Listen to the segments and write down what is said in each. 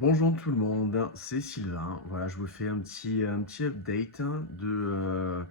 Bonjour tout le monde, c'est Sylvain. Voilà, je vous fais un petit update de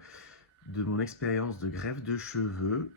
mon expérience de greffe de cheveux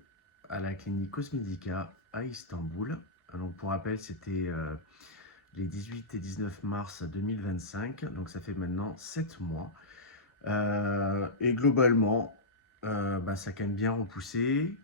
à la clinique Cosmedica à Istanbul. Donc pour rappel, c'était les 18 et 19 mars 2025, donc ça fait maintenant 7 mois. Et globalement, ça a quand même bien repoussé.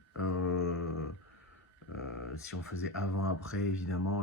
Si on faisait avant-après, évidemment,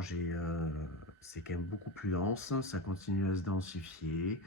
c'est quand même beaucoup plus dense. Ça continue à se densifier,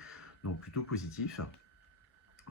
donc plutôt positif.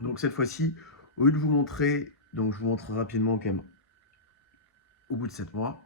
Donc cette fois-ci, au lieu de vous montrer, donc je vous montre rapidement quand même au bout de 7 mois.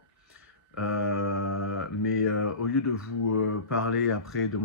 Au lieu de vous parler après de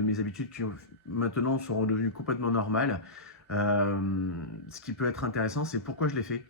mes habitudes qui maintenant sont redevenues complètement normales, ce qui peut être intéressant, c'est pourquoi je l'ai fait.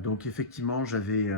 Donc effectivement, j'avais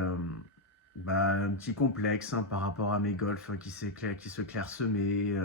un petit complexe par rapport à mes golfs qui se clairsemaient,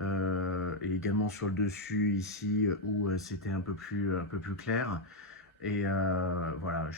et également sur le dessus ici où c'était un peu plus clair. Et voilà,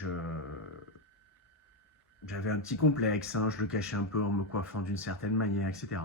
j'avais un petit complexe, je le cachais un peu en me coiffant d'une certaine manière, etc.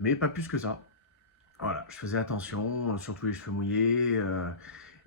Mais pas plus que ça. Voilà, je faisais attention, surtout les cheveux mouillés.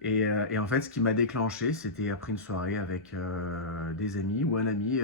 Et en fait, ce qui m'a déclenché, c'était après une soirée avec des amis où un ami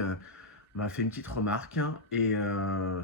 m'a fait une petite remarque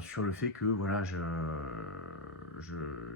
sur le fait que voilà, je,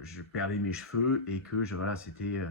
je perdais mes cheveux et que voilà, c'était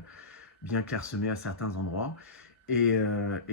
bien clairsemé à certains endroits. Et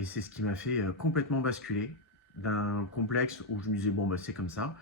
c'est ce qui m'a fait complètement basculer d'un complexe où je me disais, bon, c'est comme ça,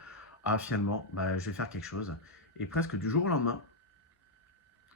à finalement, je vais faire quelque chose. Et presque du jour au lendemain,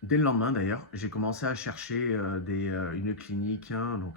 dès le lendemain d'ailleurs, j'ai commencé à chercher une clinique. Donc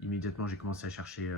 immédiatement, j'ai commencé à chercher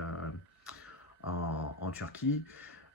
en Turquie,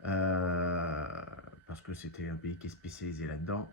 euh, parce que c'était un pays qui est spécialisé là-dedans.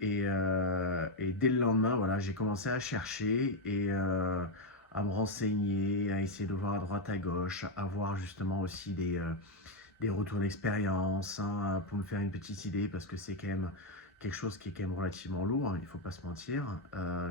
Et dès le lendemain, voilà, j'ai commencé à chercher et à me renseigner, à essayer de voir à droite, à gauche, à voir justement aussi des retours d'expérience, pour me faire une petite idée, parce que c'est quand même quelque chose qui est quand même relativement lourd, il ne faut pas se mentir,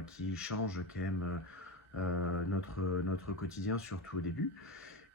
qui change quand même notre quotidien, surtout au début.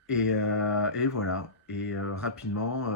Et voilà. Et rapidement,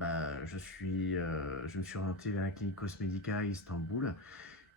je me suis orienté vers la clinique Cosmedica à Istanbul.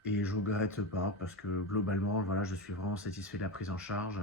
Et je ne regrette pas parce que globalement, voilà, je suis vraiment satisfait de la prise en charge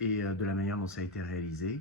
et de la manière dont ça a été réalisé.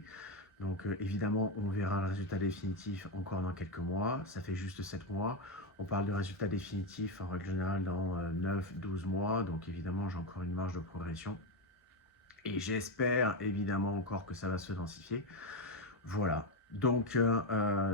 Donc évidemment, on verra le résultat définitif encore dans quelques mois. Ça fait juste 7 mois. On parle de résultat définitif en règle générale dans 9-12 mois. Donc évidemment, j'ai encore une marge de progression. Et j'espère évidemment encore que ça va se densifier. Voilà. Donc,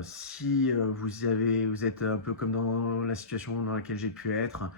si vous êtes un peu comme dans la situation dans laquelle j'ai pu être,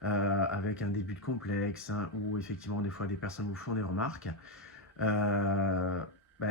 avec un début de complexe, où effectivement des fois des personnes vous font des remarques, euh,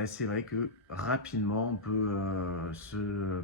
c'est vrai que rapidement on peut se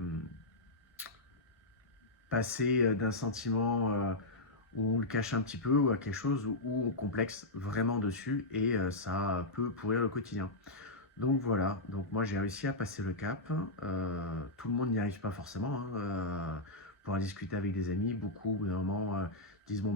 passer d'un sentiment où on le cache un petit peu ou à quelque chose où on complexe vraiment dessus et ça peut pourrir le quotidien. Donc voilà, donc moi j'ai réussi à passer le cap. Tout le monde n'y arrive pas forcément. Pour en discuter avec des amis, beaucoup au bout d'un moment disent bon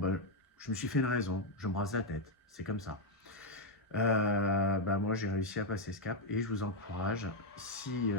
je me suis fait une raison, je me rase la tête, c'est comme ça. Moi j'ai réussi à passer ce cap et je vous encourage, si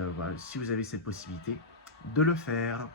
vous avez cette possibilité, de le faire.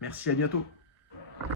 Merci, à bientôt.